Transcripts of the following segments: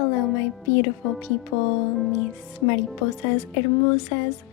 Hello, my beautiful people, mis mariposas hermosas,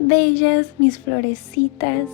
bellas, mis florecitas.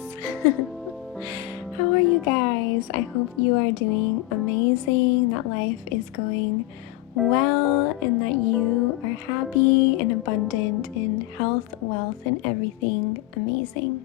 How are you guys? I hope you are doing amazing, that life is going well, and that you are happy and abundant in health, wealth, and everything amazing.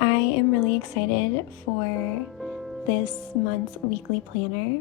I am really excited for this month's weekly planner,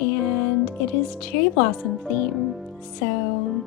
and it is cherry blossom theme. So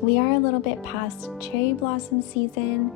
we are a little bit past cherry blossom season,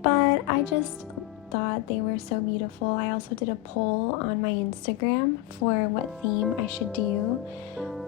but I just thought they were so beautiful. I also did a poll on my Instagram for what theme I should do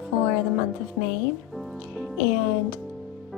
for the month of May, and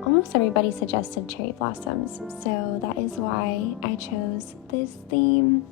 almost everybody suggested cherry blossoms, so that is why I chose this theme.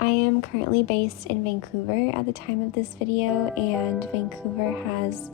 I am currently based in Vancouver at the time of this video, and Vancouver has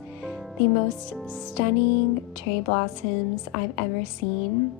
the most stunning cherry blossoms I've ever seen.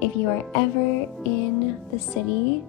If you are ever in the city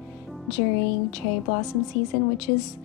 during cherry blossom season, which is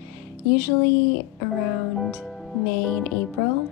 usually around May and April,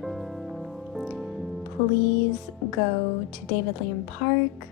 please go to David Lamb Park.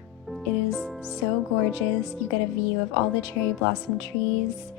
It is so gorgeous. You get a view of all the cherry blossom trees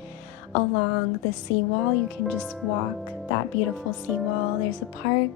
along the seawall. You can just walk that beautiful seawall. There's a park.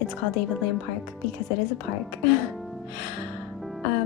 It's called David Lamb Park because it is a park.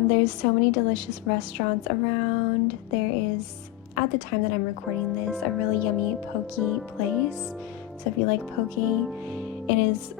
There's so many delicious restaurants around. There is, at the time that I'm recording this, a really yummy poke place. So if you like poke, it is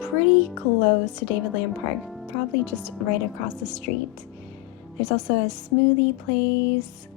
pretty close to David Lamb Park, probably just right across the street. There's also a smoothie place.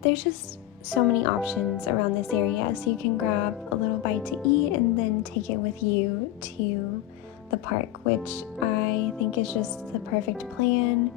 There's just so many options around this area, so you can grab a little bite to eat and then take it with you to the park, which I think is just the perfect plan.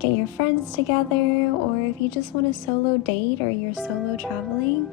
Get your friends together, or if you just want a solo date or you're solo traveling,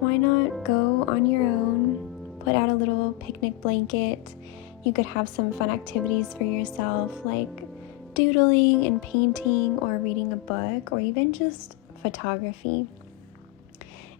why not go on your own? Put out a little picnic blanket. You could have some fun activities for yourself, like doodling and painting, or reading a book, or even just photography,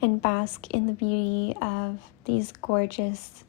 and bask in the beauty of these gorgeous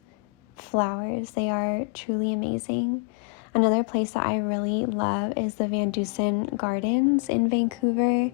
flowers. They are truly amazing. Another place that I really love is the Van Dusen Gardens in Vancouver,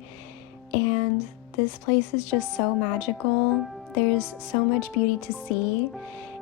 and this place is just so magical. There's so much beauty to see,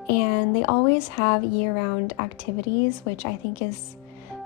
and they always have year-round activities, which I think is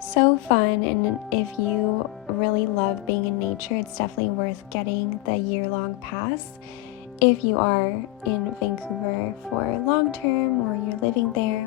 so fun. And if you really love being in nature, it's definitely worth getting the year-long pass if you are in Vancouver for long term or you're living there.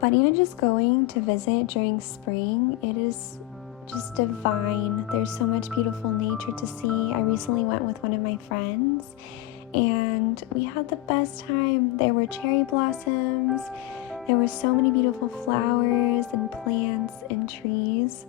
But even just going to visit during spring, it is just divine. There's so much beautiful nature to see. I recently went with one of my friends, and we had the best time. There were cherry blossoms. There were so many beautiful flowers and plants and trees,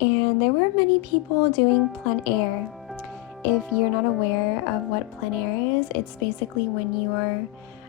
and there were many people doing plein air. If you're not aware of what plein air is, it's basically when you are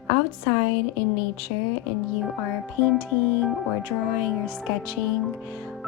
outside in nature and you are painting or drawing or sketching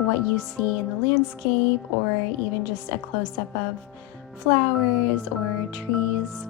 what you see in the landscape, or even just a close-up of flowers or trees,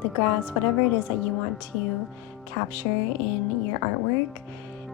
the grass, whatever it is that you want to capture in your artwork.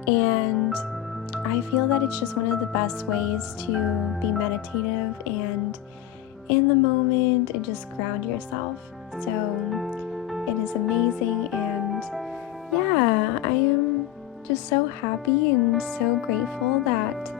And I feel that it's just one of the best ways to be meditative and in the moment and just ground yourself. So it is amazing, and yeah, I am just so happy and so grateful that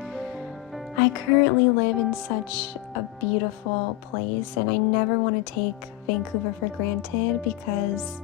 I currently live in such a beautiful place, and I never want to take Vancouver for granted, because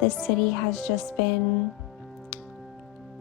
this city has just been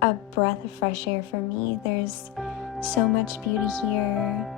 a breath of fresh air for me. There's so much beauty here.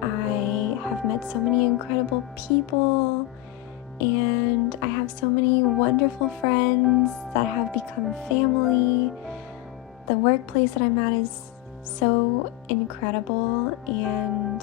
I have met so many incredible people, and I have so many wonderful friends that have become family. The workplace that I'm at is so incredible, and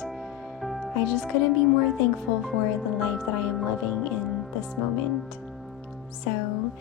I just couldn't be more thankful for the life that I am living in this moment. So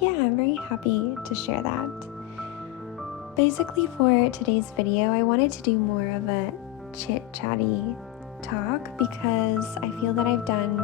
yeah, I'm very happy to share that. Basically, for today's video, I wanted to do more of a chit-chatty talk, because I feel that I've done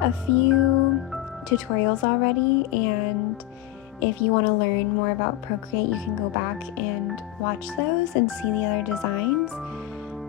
a few tutorials already, and if you want to learn more about Procreate, you can go back and watch those and see the other designs.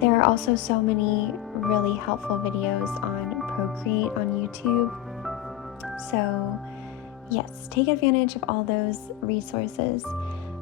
There are also so many really helpful videos on Procreate on YouTube. So yes, take advantage of all those resources.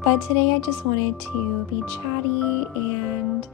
But today I just wanted to be chatty and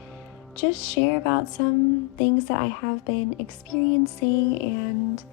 just share about some things that I have been experiencing and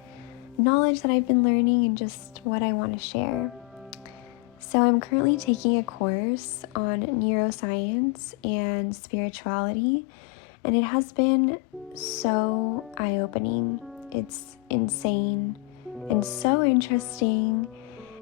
knowledge that I've been learning and just what I want to share. So I'm currently taking a course on neuroscience and spirituality, and it has been so eye-opening. It's insane and so interesting,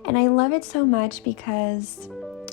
and I love it so much because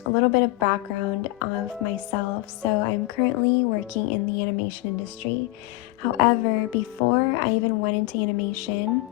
a little bit of background of myself. So I'm currently working in the animation industry. However, before I even went into animation,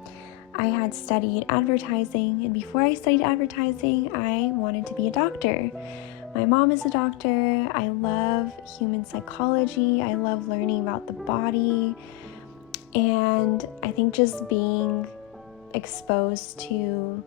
I had studied advertising, and before I studied advertising, I wanted to be a doctor. My mom is a doctor. I love human psychology. I love learning about the body, and I think just being exposed to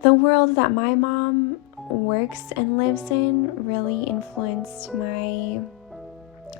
the world that my mom works and lives in really influenced my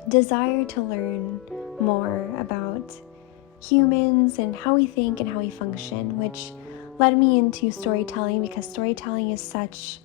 desire to learn more about humans and how we think and how we function, which led me into storytelling, because storytelling is such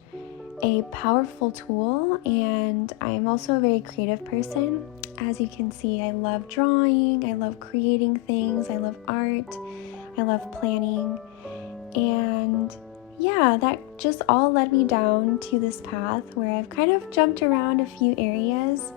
a powerful tool, and I'm also a very creative person. As you can see, I love drawing, I love creating things, I love art, I love planning, and yeah, that just all led me down to this path where I've kind of jumped around a few areas,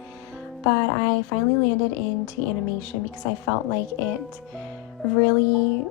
but I finally landed into animation because I felt like it really,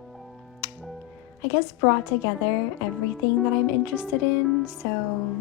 I guess, brought together everything that I'm interested in. So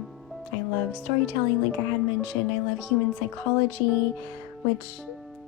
I love storytelling, like I had mentioned. I love human psychology, which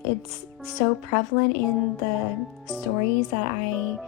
it's so prevalent in the stories that I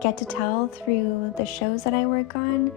get to tell through the shows that I work on.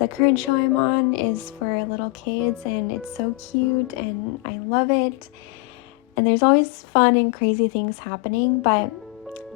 The current show I'm on is for little kids, and it's so cute and I love it. And there's always fun and crazy things happening, but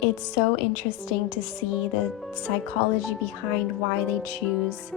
it's so interesting to see the psychology behind why they choose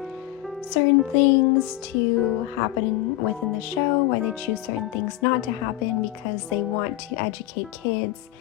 certain things to happen within the show, why they choose certain things not to happen, because they want to educate kids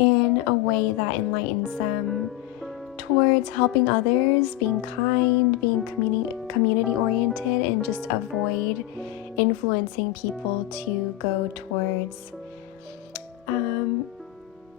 in a way that enlightens them towards helping others, being kind, being community oriented, and just avoid influencing people to go towards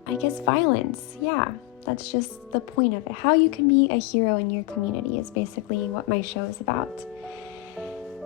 I guess violence. Yeah, that's just the point of it. How you can be a hero in your community is basically what my show is about.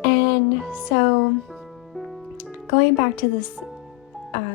And so going back to this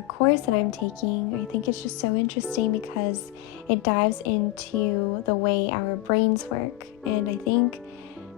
course that I'm taking, I think it's just so interesting because it dives into the way our brains work. And I think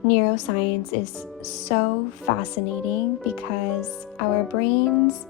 neuroscience is so fascinating because our brains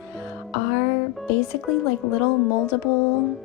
are basically like little moldable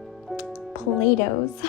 Play-Dohs.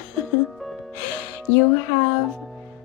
You have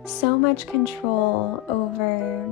so much control over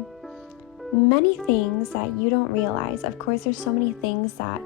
many things that you don't realize. Of course, there's so many things that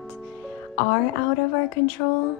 are out of our control,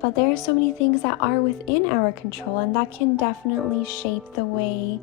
but there are so many things that are within our control, and that can definitely shape the way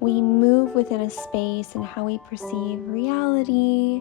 we move within a space and how we perceive reality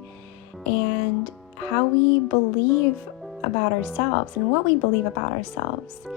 and how we believe about ourselves and what we believe about ourselves.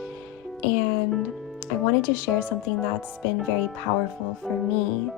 And I wanted to share something that's been very powerful for me,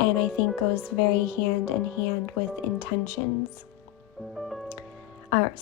and I think goes very hand in hand with intentions.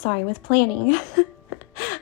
With planning.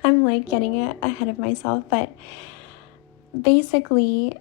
I'm like getting it ahead of myself, but basically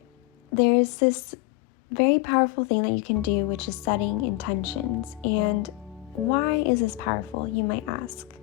there's this very powerful thing that you can do, which is setting intentions. And why is this powerful, you might ask?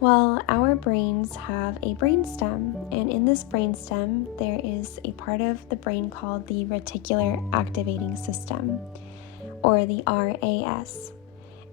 Well, our brains have a brainstem, and in this brainstem there is a part of the brain called the reticular activating system, or the RAS.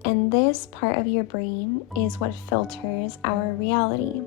And this part of your brain is what filters our reality.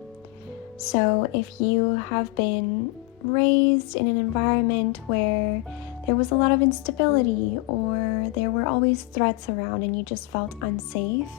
So if you have been raised in an environment where there was a lot of instability, or there were always threats around and you just felt unsafe,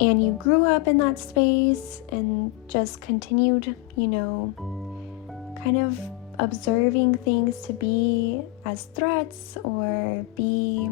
and you grew up in that space and just continued, kind of observing things to be as threats or be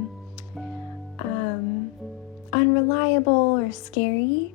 unreliable or scary,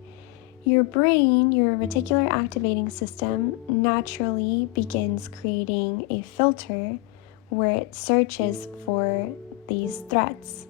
your brain, your reticular activating system, naturally begins creating a filter where it searches for these threats.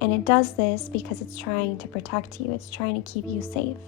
And it does this because it's trying to protect you. It's trying to keep you safe.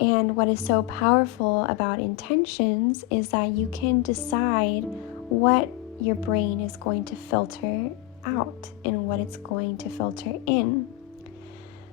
And what is so powerful about intentions is that you can decide what your brain is going to filter out and what it's going to filter in.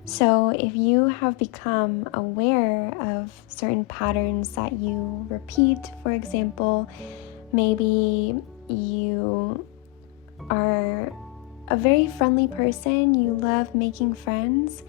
So if you have become aware of certain patterns that you repeat, for example, maybe you are a very friendly person, you love making friends,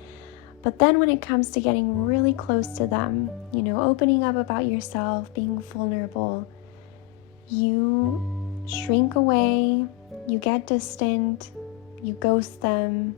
but then when it comes to getting really close to them, opening up about yourself, being vulnerable, you shrink away, you get distant, you ghost them,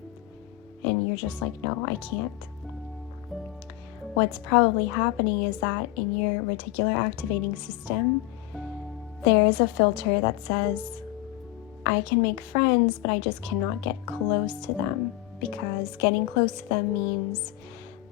and you're just like, no, I can't. What's probably happening is that in your reticular activating system, there is a filter that says, I can make friends, but I just cannot get close to them, because getting close to them means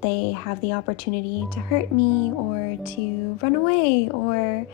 they have the opportunity to hurt me or to run away or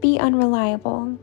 be unreliable.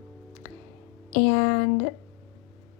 And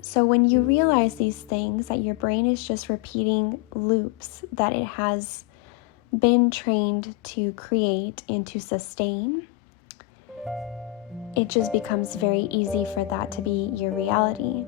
so when you realize these things, that your brain is just repeating loops that it has been trained to create and to sustain, it just becomes very easy for that to be your reality.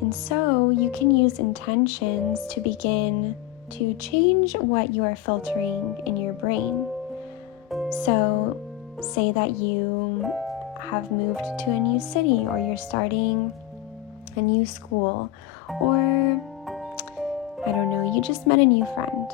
And so you can use intentions to begin to change what you are filtering in your brain. So say that you have moved to a new city, or you're starting a new school, or I don't know, you just met a new friend.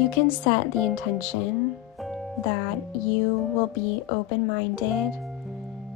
You can set the intention that you will be open-minded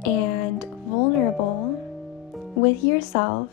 and vulnerable with yourself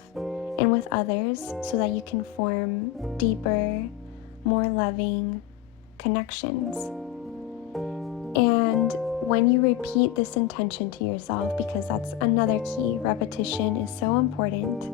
and with others, so that you can form deeper, more loving connections. And when you repeat this intention to yourself, because that's another key, repetition is so important,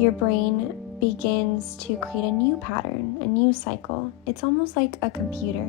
your brain begins to create a new pattern, a new cycle. It's almost like a computer.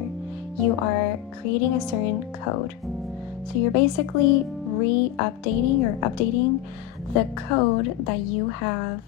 You are creating a certain code. So you're basically updating the code that you have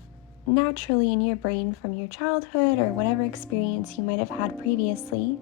naturally in your brain from your childhood or whatever experience you might have had previously.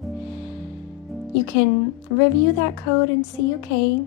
You can review that code and see, okay,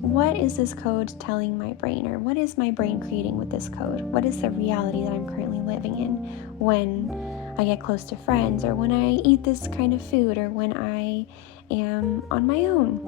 what is this code telling my brain, or what is my brain creating with this code? What is the reality that I'm currently living in when I get close to friends, or when I eat this kind of food, or when I am on my own?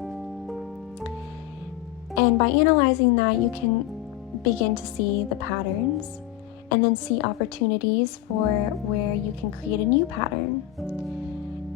And by analyzing that, you can begin to see the patterns and then see opportunities for where you can create a new pattern.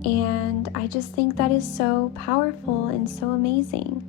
And I just think that is so powerful and so amazing.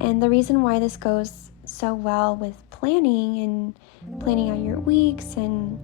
And the reason why this goes so well with planning out your weeks and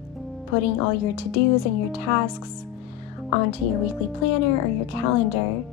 putting all your to-dos and your tasks onto your weekly planner or your calendar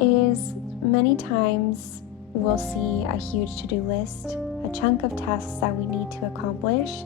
is many times we'll see a huge to-do list, a chunk of tasks that we need to accomplish,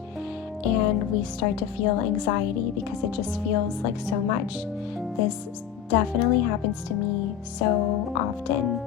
and we start to feel anxiety because it just feels like so much. This definitely happens to me so often,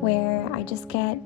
where I just get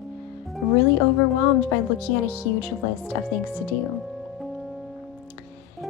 really overwhelmed by looking at a huge list of things to do.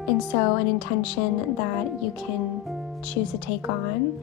And so an intention that you can choose to take on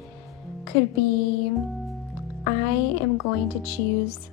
could be, I am going to choose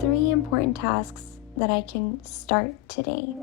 3 important tasks that I can start today.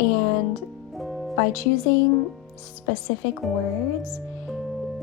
And by choosing specific words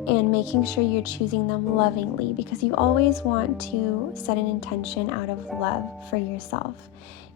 and making sure you're choosing them lovingly, because you always want to set an intention out of love for yourself.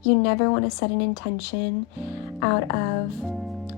You never want to set an intention out of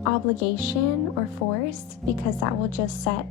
obligation or force, because that will just set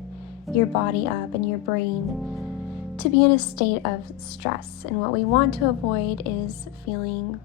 your body up and your brain to be in a state of stress. And what we want to avoid is feeling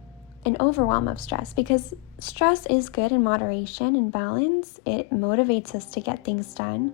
an overwhelm of stress, because stress is good in moderation and balance. It motivates us to get things done,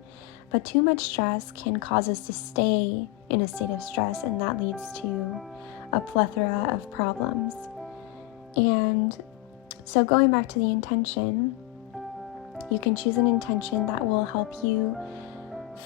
but too much stress can cause us to stay in a state of stress, and that leads to a plethora of problems. And so going back to the intention, You can choose an intention that will help you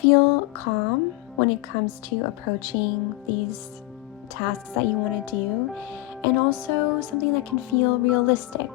feel calm when it comes to approaching these tasks that you want to do, and also something that can feel realistic.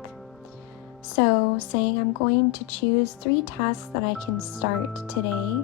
So saying I'm going to choose 3 tasks that I can start today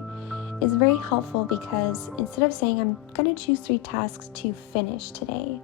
is very helpful, because instead of saying I'm going to choose 3 tasks to finish today,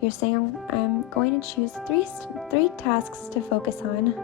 you're saying I'm going to choose three tasks to focus on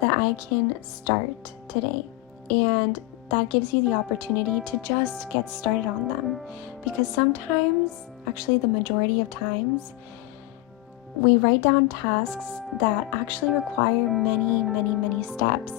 that I can start today. And that gives you the opportunity to just get started on them. Because sometimes, actually the majority of times, we write down tasks that actually require many steps,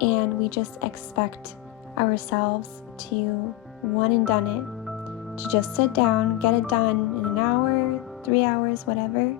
and we just expect ourselves to one and done it, to just sit down, get it done in an hour, 3 hours, whatever,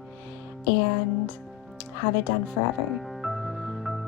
and have it done forever.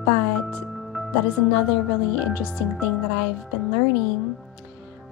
But that is another really interesting thing that I've been learning.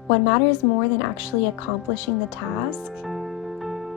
What matters more than actually accomplishing the task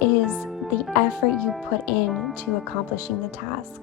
is the effort you put in to accomplishing the task.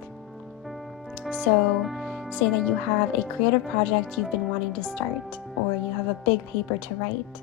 So say that you have a creative project you've been wanting to start, or you have a big paper to write.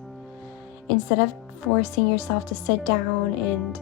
Instead of forcing yourself to sit down and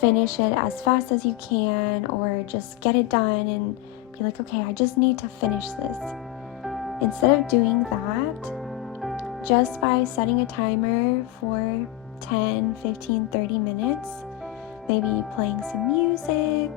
finish it as fast as you can, or just get it done and be like, okay, I just need to finish this. Instead of doing that, just by setting a timer for 10, 15, 30 minutes, maybe playing some music,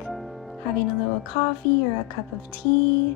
having a little coffee or a cup of tea,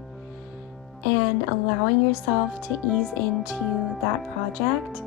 and allowing yourself to ease into that project,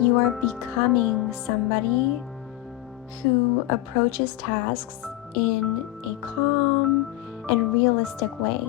you are becoming somebody who approaches tasks in a calm and realistic way.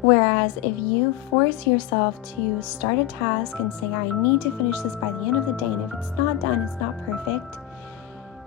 Whereas if you force yourself to start a task and say, I need to finish this by the end of the day, and if it's not done, it's not perfect,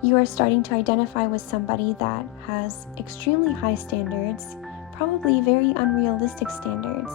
you are starting to identify with somebody that has extremely high standards, probably very unrealistic standards,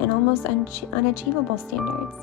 and almost unachievable standards.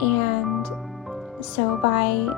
And so by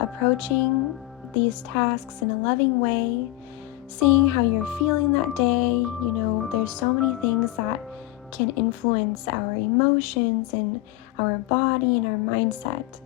approaching these tasks in a loving way, seeing how you're feeling that day, there's so many things that can influence our emotions and our body and our mindset.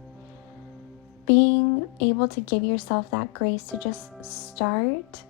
Being able to give yourself that grace to just start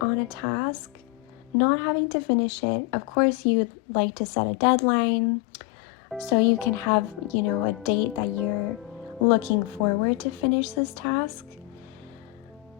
on a task, not having to finish it. Of course, you'd like to set a deadline so you can have, a date that you're looking forward to finish this task.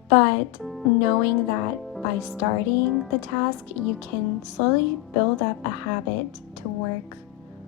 But knowing that by starting the task, you can slowly build up a habit to work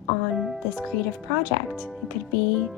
on this creative project. It could be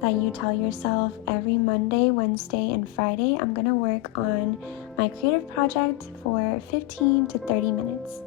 that you tell yourself every Monday, Wednesday, and Friday, I'm going to work on my creative project for 15 to 30 minutes.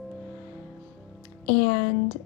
And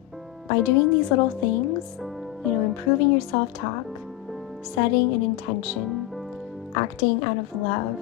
by doing these little things, improving your self-talk, setting an intention, acting out of love,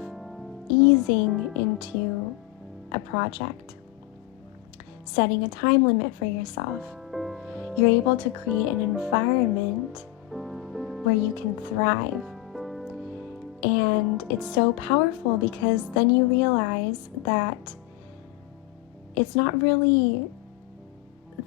easing into a project, setting a time limit for yourself, you're able to create an environment where you can thrive. And it's so powerful, because then you realize that it's not really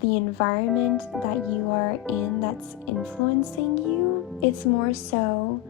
the environment that you are in that's influencing you. It's more so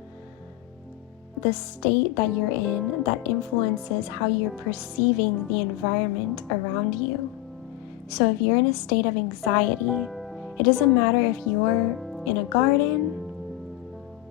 the state that you're in that influences how you're perceiving the environment around you. So if you're in a state of anxiety, it doesn't matter if you're in a garden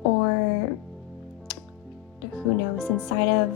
or, who knows, inside of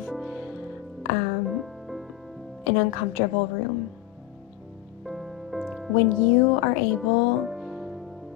an uncomfortable room. When you are able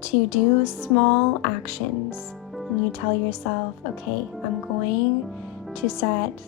to do small actions and you tell yourself, okay, I'm going to set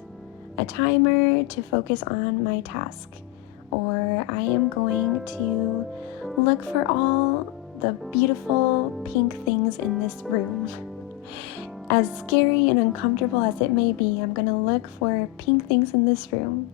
a timer to focus on my task, or I am going to look for all the beautiful pink things in this room. As scary and uncomfortable as it may be, I'm going to look for pink things in this room.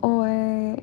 Or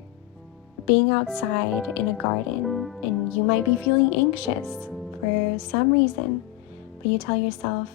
being outside in a garden and you might be feeling anxious for some reason, but you tell yourself,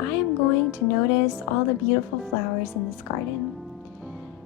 I am going to notice all the beautiful flowers in this garden.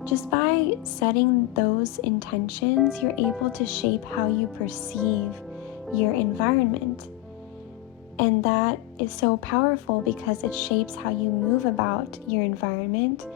Just by setting those intentions, you're able to shape how you perceive your environment. And that is so powerful because it shapes how you move about your environment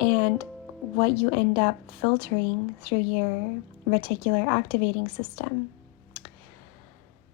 and what you end up filtering through your reticular activating system.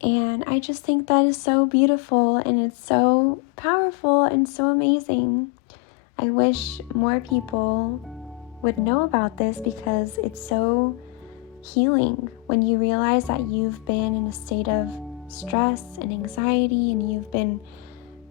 And I just think that is so beautiful, and it's so powerful and so amazing. I wish more people would know about this because it's so healing when you realize that you've been in a state of stress and anxiety, and you've been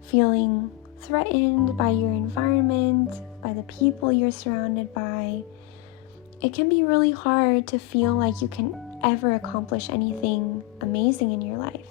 feeling threatened by your environment, by the people you're surrounded by. It can be really hard to feel like you can ever accomplish anything amazing in your life.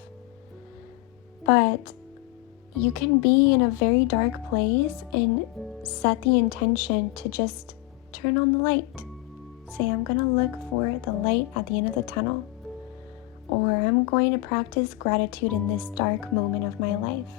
But you can be in a very dark place and set the intention to just turn on the light. Say, I'm going to look for the light at the end of the tunnel. Or I'm going to practice gratitude in this dark moment of my life.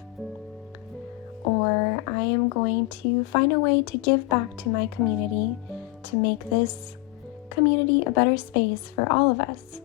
Or I am going to find a way to give back to my community to make this community a better space for all of us.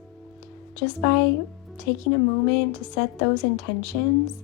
Just by taking a moment to set those intentions,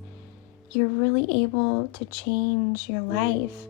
you're really able to change your life.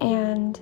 And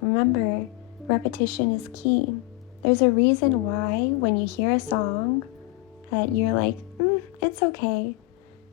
remember, repetition is key. There's a reason why when you hear a song that you're like, it's okay.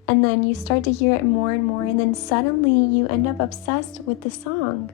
And then you start to hear it more and more, and then suddenly you end up obsessed with the song.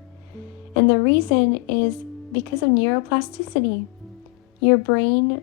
And the reason is because of neuroplasticity. Your brain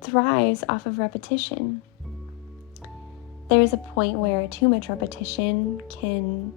thrives off of repetition. There's a point where too much repetition can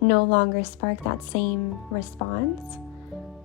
no longer spark that same response,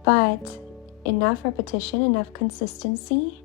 but enough repetition, enough consistency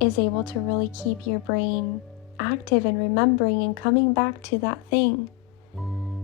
is able to really keep your brain active and remembering and coming back to that thing.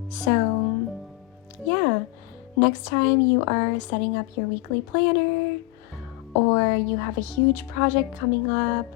So, yeah, next time you are setting up your weekly planner, or you have a huge project coming up,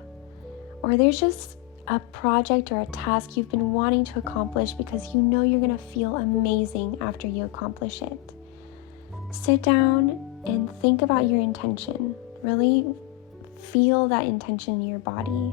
or there's just a project or a task you've been wanting to accomplish because you know you're going to feel amazing after you accomplish it, sit down and think about your intention. Really feel that intention in your body.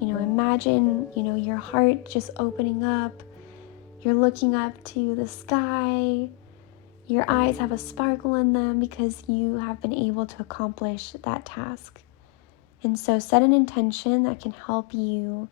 Imagine, your heart just opening up. You're looking up to the sky. Your eyes have a sparkle in them because you have been able to accomplish that task. And so set an intention that can help you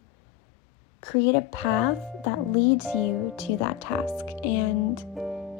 create a path that leads you to that task. And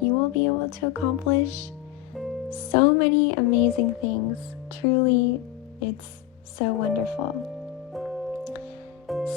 you will be able to accomplish so many amazing things. Truly, it's so wonderful.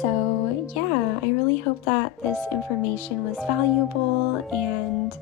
So yeah, I really hope that this information was valuable and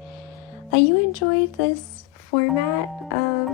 that you enjoyed this format of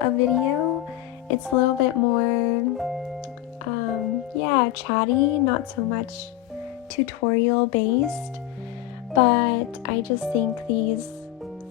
a video. It's a little bit more, chatty, not so much tutorial based, but I just think these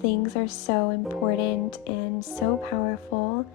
things are so important and so powerful,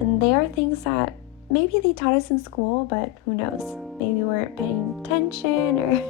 and they are things that maybe they taught us in school, but who knows, maybe we weren't paying attention, or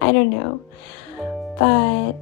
I don't know. But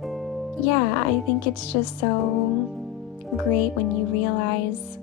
yeah, I think it's just so great when you realize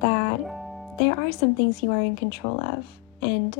that there are some things you are in control of, and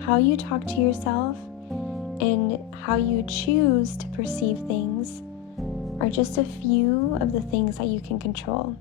how you talk to yourself and how you choose to perceive things are just a few of the things that you can control.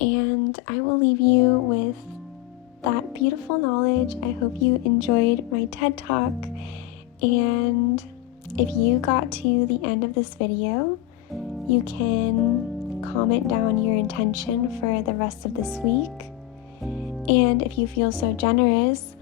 And I will leave you with that beautiful knowledge. I hope you enjoyed my TED Talk, and if you got to the end of this video, you can comment down your intention for the rest of this week. And if you feel so generous,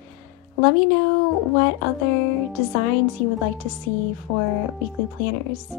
let me know what other designs you would like to see for weekly planners.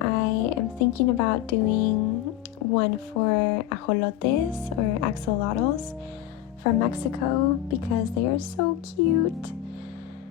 I am thinking about doing one for ajolotes or axolotls from Mexico because they are so cute.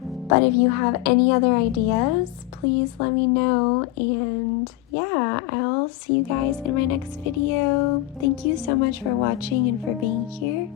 But if you have any other ideas, please let me know. And yeah, I'll see you guys in my next video. Thank you so much for watching and for being here.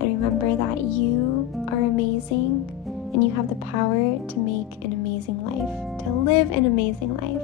And remember that you are amazing and you have the power to make an amazing life, to live an amazing life.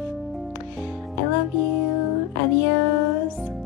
I love you. Adios.